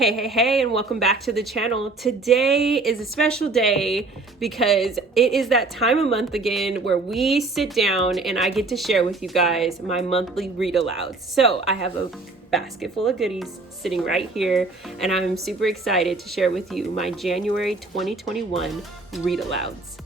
Hey, and welcome back to the channel. Today is a special day because it is that time of month again where we sit down and I get to share with you guys my monthly read alouds. So I have a basket full of goodies sitting right here, and I'm super excited to share with you my January 2021 read alouds.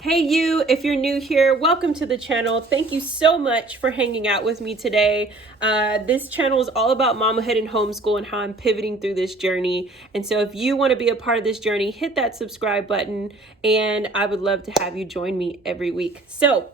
Hey you, if you're new here, welcome to the channel. Thank you so much for hanging out with me today. This channel is all about mamahood and homeschool and how I'm pivoting through this journey. And so if you want to be a part of this journey, hit that subscribe button, and I would love to have you join me every week. So,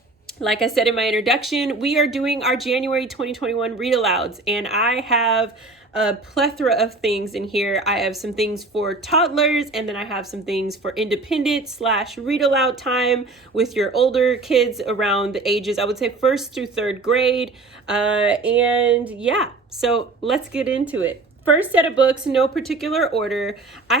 like I said in my introduction, we are doing our January 2021 read alouds, and I have a plethora of things in here. I have some things for toddlers, and then I have some things for independent / read aloud time with your older kids around the ages, I would say 1st through 3rd grade. And yeah, so let's get into it. First set of books, no particular order. I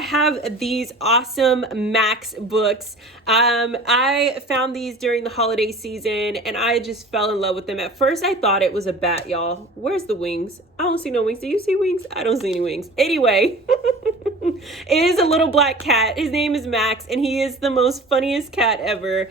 have these awesome Max books. I found these during the holiday season and I just fell in love with them. At first I thought it was a bat, y'all. Where's the wings? I don't see no wings. Do you see wings? I don't see any wings. Anyway, it is a little black cat. His name is Max and he is the most funniest cat ever.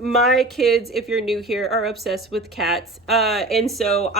My kids, if you're new here, are obsessed with cats. And so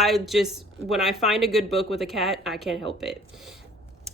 when I find a good book with a cat, I can't help it.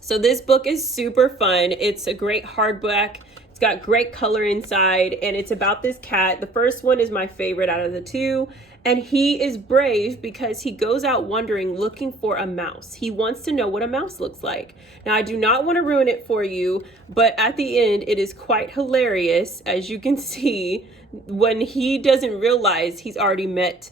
So this book is super fun. It's a great hardback. It's got great color inside, and it's about this cat. The first one is my favorite out of the two. And he is brave because he goes out wandering looking for a mouse. He wants to know what a mouse looks like. Now, I do not want to ruin it for you, but at the end, it is quite hilarious, as you can see, when he doesn't realize he's already met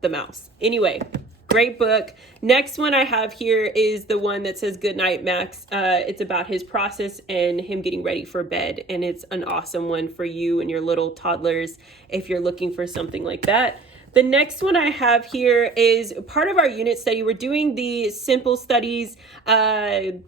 the mouse. Anyway, great book. Next one I have here is the one that says Good Night, Max. It's about his process and him getting ready for bed. And it's an awesome one for you and your little toddlers if you're looking for something like that. The next one I have here is part of our unit study. We're doing the simple studies, losing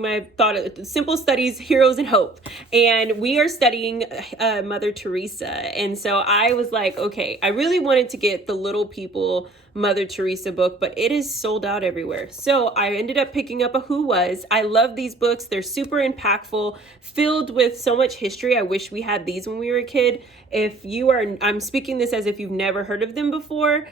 my thought. Simple Studies, Heroes and Hope. And we are studying Mother Teresa. And so I was like, okay, I really wanted to get the Little People Mother Teresa book, but it is sold out everywhere. So I ended up picking up a Who Was. I love these books. They're super impactful, filled with so much history. I wish we had these when we were a kid. I'm speaking this as if you've never heard of them before,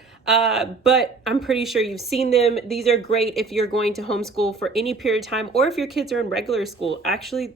but I'm pretty sure you've seen them. These are great if you're going to homeschool for any period of time, or if your kids are in regular school. Actually,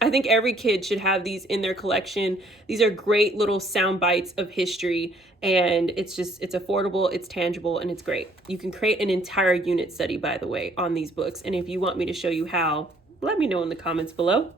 I think every kid should have these in their collection. These are great little sound bites of history, and it's affordable, it's tangible, and it's great. You can create an entire unit study, by the way, on these books. And if you want me to show you how, let me know in the comments below.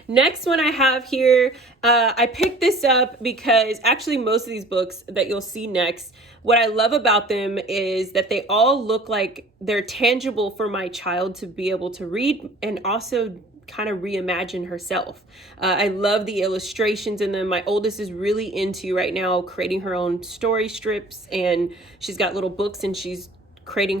Next one I have here, I picked this up because actually most of these books that you'll see next, what I love about them is that they all look like they're tangible for my child to be able to read and also kind of reimagine herself. I love the illustrations in them. My oldest is really into right now creating her own story strips, and she's got little books and she's creating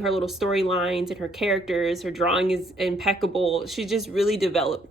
her little storylines and her characters. Her drawing is impeccable. She's just really developing.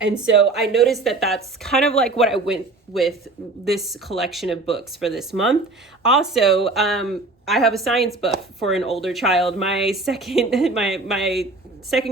And so I noticed that that's kind of like what I went with this collection of books for this month. Also, I have a science buff for an older child. My second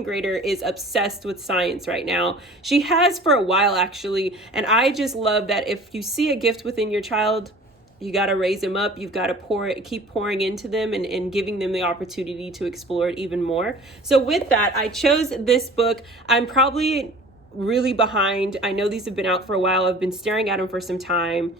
grader is obsessed with science right now. She has for a while, actually. And I just love that if you see a gift within your child, you got to raise them up. You've got to keep pouring into them and giving them the opportunity to explore it even more. So with that, I chose this book. I'm probably really behind. I know these have been out for a while. I've been staring at them for some time.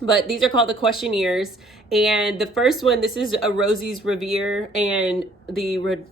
But these are called the questionnaires. And the first one, this is a Rosie's Revere and the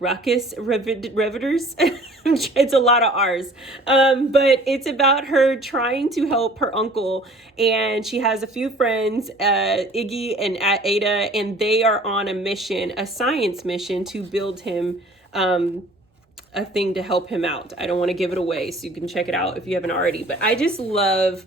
Ruckus Riveters. It's a lot of R's. But it's about her trying to help her uncle. And she has a few friends, Iggy and Ada, and they are on a science mission to build him a thing to help him out. I don't want to give it away, so you can check it out if you haven't already. But I just love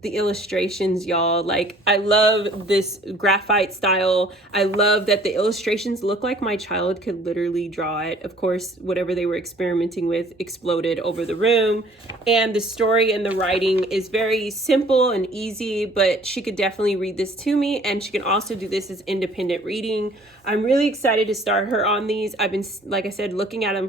the illustrations, y'all. Like, I love this graphite style. I love that the illustrations look like my child could literally draw it. Of course, whatever they were experimenting with exploded over the room. And the story and the writing is very simple and easy, but she could definitely read this to me, and she can also do this as independent reading. I'm really excited to start her on these. I've been, like I said, looking at them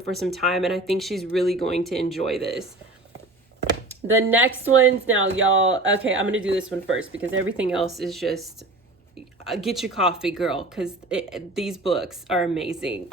for some time, and I think she's really going to enjoy this. The next ones now, y'all. Okay, I'm gonna do this one first because everything else is just get your coffee, girl, because these books are amazing.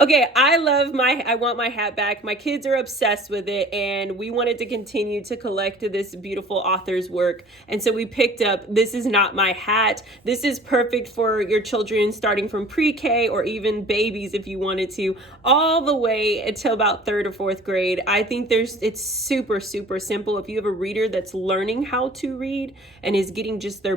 Okay, I want my hat back. My kids are obsessed with it, and we wanted to continue to collect this beautiful author's work. And so we picked up This Is Not My Hat. This is perfect for your children starting from pre-K or even babies if you wanted to, all the way until about 3rd or 4th grade. I think it's super, super simple. If you have a reader that's learning how to read and is getting just their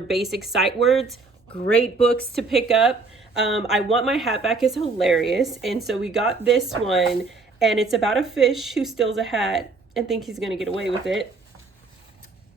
basic sight words, great books to pick up. I Want My Hat Back is hilarious. And so we got this one, and it's about a fish who steals a hat and thinks he's going to get away with it.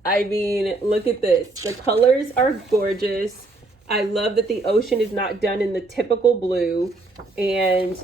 I mean, look at this. The colors are gorgeous. I love that the ocean is not done in the typical blue. And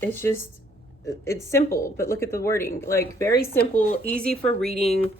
it's simple, but look at the wording. Like, very simple, easy for reading.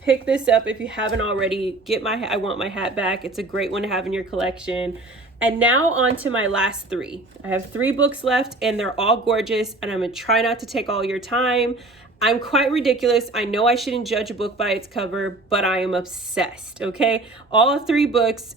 Pick this up if you haven't already. Get I Want My Hat Back. It's a great one to have in your collection. And now on to my last 3. I have 3 books left, and they're all gorgeous, and I'm going to try not to take all your time. I'm quite ridiculous. I know I shouldn't judge a book by its cover, but I am obsessed, okay? All 3 books,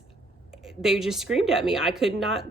they just screamed at me. I could not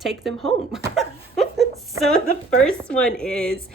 take them home. So the first one is...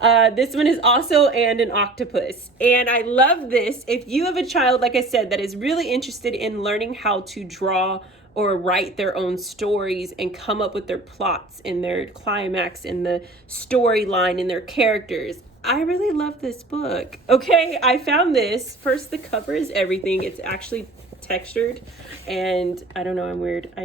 this one is also And an Octopus. And I love this. If you have a child, like I said, that is really interested in learning how to draw or write their own stories and come up with their plots and their climax and the storyline and their characters, I really love this book. Okay, I found this. First, the cover is everything. It's actually textured. And I don't know, I'm weird. I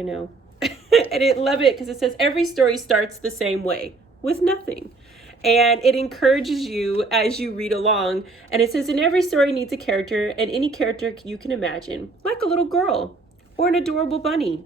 know. And I love it because it says every story starts the same way, with nothing. And it encourages you as you read along. And it says, in every story needs a character, and any character you can imagine, like a little girl or an adorable bunny.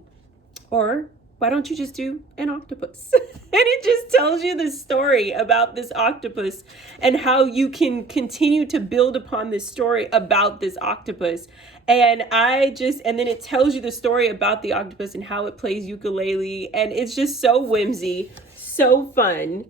Or why don't you just do an octopus? And it just tells you the story about this octopus and how you can continue to build upon this story about this octopus. And then it tells you the story about the octopus and how it plays ukulele. And it's just so whimsy, so fun.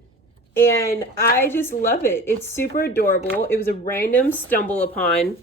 And I just love it. It's super adorable. It was a random stumble upon,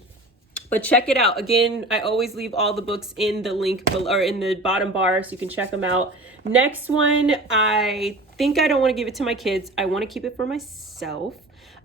but check it out. Again, I always leave all the books in the link below, or in the bottom bar, so you can check them out. Next one, I think I don't want to give it to my kids. I want to keep it for myself.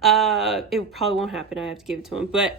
It probably won't happen. I have to give it to them, but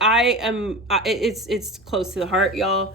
it's close to the heart, y'all.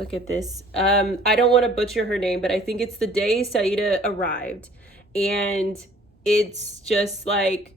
Look at this. I don't want to butcher her name, but I think it's The Day Zara Arrived. And it's just like,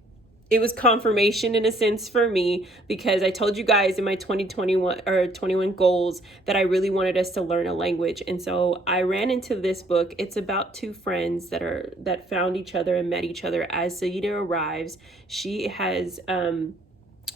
it was confirmation in a sense for me, because I told you guys in my 21 goals that I really wanted us to learn a language. And so I ran into this book. It's about 2 friends that found each other and met each other as Zara arrives. She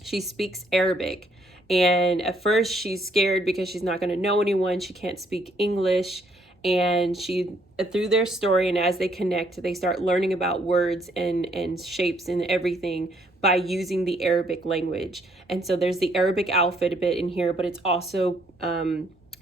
speaks Arabic. And at first she's scared because she's not going to know anyone. She can't speak English. And through their story and as they connect, they start learning about words and shapes and everything by using the Arabic language. And so there's the Arabic alphabet in here, but it's also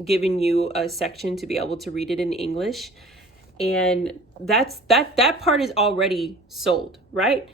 giving you a section to be able to read it in English. And that part is already sold, right?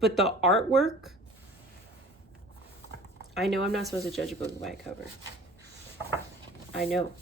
But the artwork, I know I'm not supposed to judge a book by a cover. I know.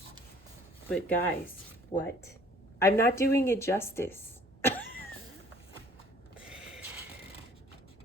But guys, what? I'm not doing it justice.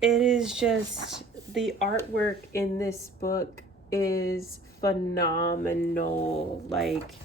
It is just, the artwork in this book is phenomenal. Like,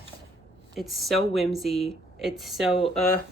it's so whimsy. It's so,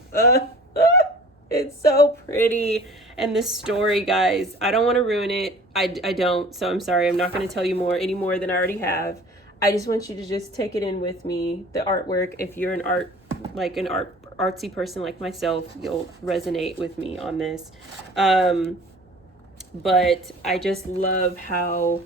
it's so pretty. And the story, guys, I don't want to ruin it. I don't. So I'm sorry. I'm not going to tell you any more than I already have. I just want you to just take it in with me. The artwork, if you're an artsy person like myself, you'll resonate with me on this. But I just love how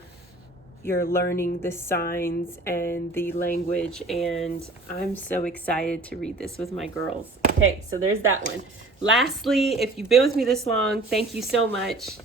you're learning the signs and the language, and I'm so excited to read this with my girls. Okay, so there's that one. Lastly, if you've been with me this long, thank you so much.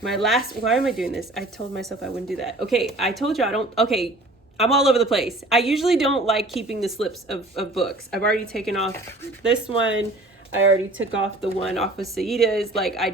Why am I doing this? I told myself I wouldn't do that. Okay, I told you I'm all over the place. I usually don't like keeping the slips of books. I've already taken off this one. I already took off the one off of Saida's. Like, I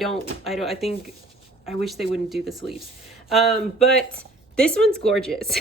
think, I wish they wouldn't do the sleeves. But this one's gorgeous.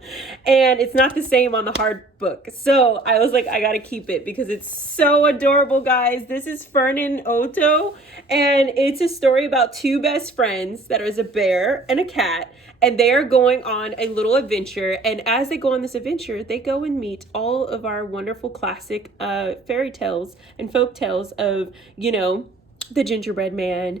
And it's not the same on the hard book. So I was like, I gotta keep it because it's so adorable, guys. This is Fernando and Otto, and it's a story about two best friends that is a bear and a cat, and they are going on a little adventure. And as they go on this adventure, they go and meet all of our wonderful classic fairy tales and folk tales of, you know, the gingerbread man,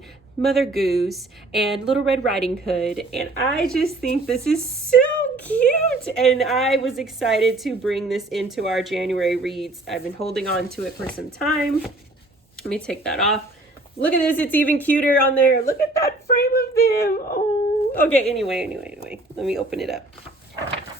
Mother Goose, and Little Red Riding Hood. And I just think this is so cute, and I was excited to bring this into our January reads. I've been holding on to it for some time. Let me take that off. Look at this, it's even cuter on there. Look at that frame of them. Oh, okay, anyway, let me open it up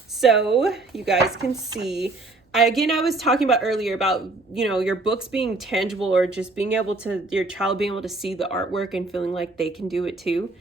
so you guys can see. I was talking about earlier about, you know, your books being tangible, or just being able to, your child being able to see the artwork and feeling like they can do it too.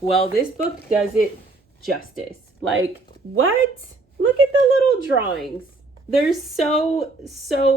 Well, this book does it justice. Like, what? Look at the little drawings. They're so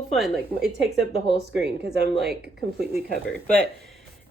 fun. Like, it takes up the whole screen because I'm like completely covered. But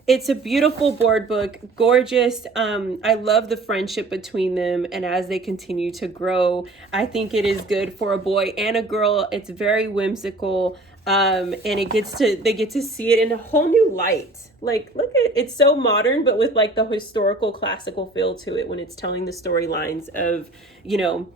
it's a beautiful board book, gorgeous. I love the friendship between them, and as they continue to grow, I think it is good for a boy and a girl. It's very whimsical, and they get to see it in a whole new light. Like, look at it's so modern, but with like the historical, classical feel to it when it's telling the storylines of, you know,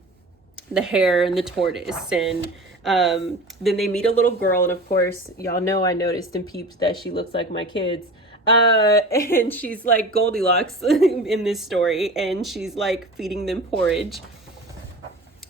the hare and the tortoise, and then they meet a little girl, and of course, y'all know I noticed and peeped that she looks like my kids. And she's like Goldilocks in this story, and she's like feeding them porridge.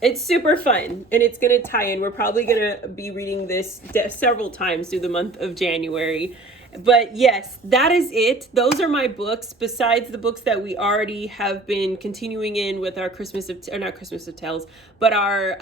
It's super fun, and it's gonna tie in. We're probably gonna be reading this several times through the month of January. But yes, that is it. Those are my books, besides the books that we already have been continuing in with our not Christmas of Tales, but our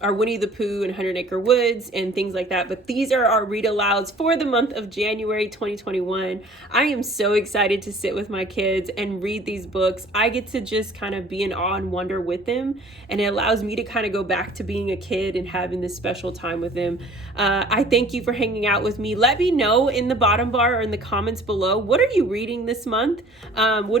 Winnie the Pooh and 100 Acre Woods and things like that. But these are our read alouds for the month of January 2021. I am so excited to sit with my kids and read these books. I get to just kind of be in awe and wonder with them, and it allows me to kind of go back to being a kid and having this special time with them. I thank you for hanging out with me. Let me know in the bottom bar or in the comments below, what are you reading this month? What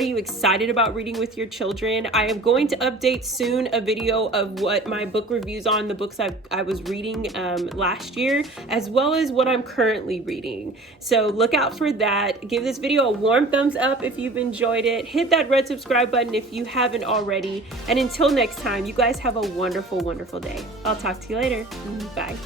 are you excited about reading with your children? I am going to update soon a video of what my book reviews on the books I was reading last year, as well as what I'm currently reading. So look out for that. Give this video a warm thumbs up if you've enjoyed it. Hit that red subscribe button if you haven't already. And until next time, you guys have a wonderful, wonderful day. I'll talk to you later. Bye.